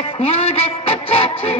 வந்தாச்சு.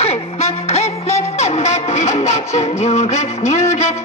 Christmas Christmas வந்தாச்சு வந்தாச்சு. நியூ ட்ரெஸ்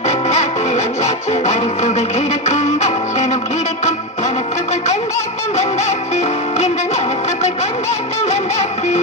வந்தாச்சு. பரிசுகள் கிடைக்கும், பட்சணம் கிடைக்கும், மனசுக்குள் கொண்டாட்டம் வந்தாச்சு. எங்கள் மனசுக்குள் கொண்டாட்டம் வந்தாச்சு.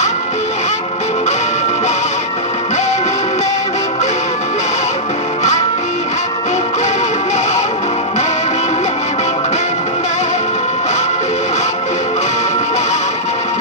Happy happy Christmas, merry merry Christmas. Happy happy Christmas, merry merry Christmas. Happy happy Christmas,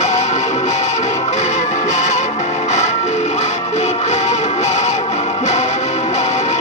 merry merry Christmas. Happy happy Christmas, Merry Merry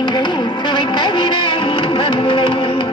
எங்கள் இயேசுவை தவிர இன்பமில்லை.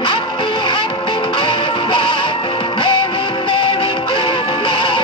Happy happy Christmas, Merry Merry Christmas.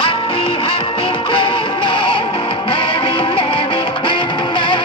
Happy happy Christmas, Merry Merry Christmas.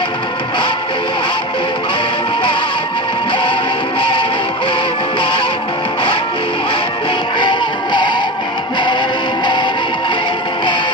Happy happy Christmas, Merry Merry Christmas. Happy happy Christmas, Merry Merry Christmas.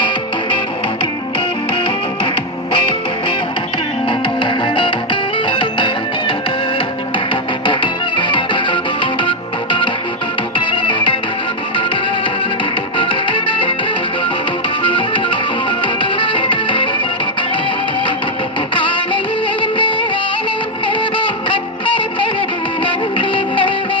காலையில் எழுந்து ஆலயம் செல்வோம், கர்த்தரை தொழுது நன்றி சொல்வோம்.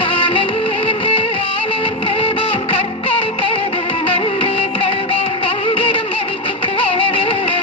காலையில் எழுந்து ஆலயம் செல்வோம், கர்த்தரை தொழுது நன்றி சொல்வோம். பொங்கிடும் மகிழ்ச்சிக்கு அளவில்லை,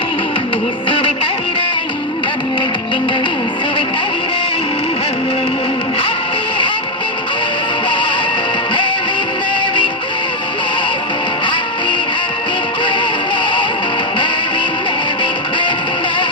இயேசுவை தவிர இன்பமில்லை. எங்கள் இயேசுவை தவிர இன்பமில்லை. Happy happy Christmas, Merry Merry Christmas. Happy happy Christmas, Merry Merry Christmas.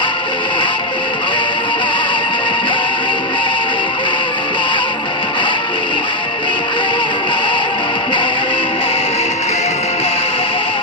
Happy happy Christmas, Merry Merry Christmas. Happy happy Christmas, Merry Merry Christmas.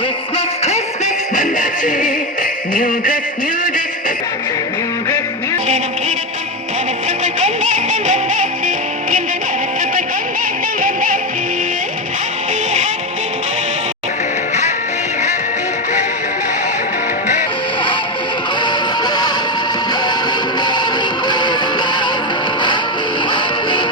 Christmas Christmas வந்தாச்சு. New dress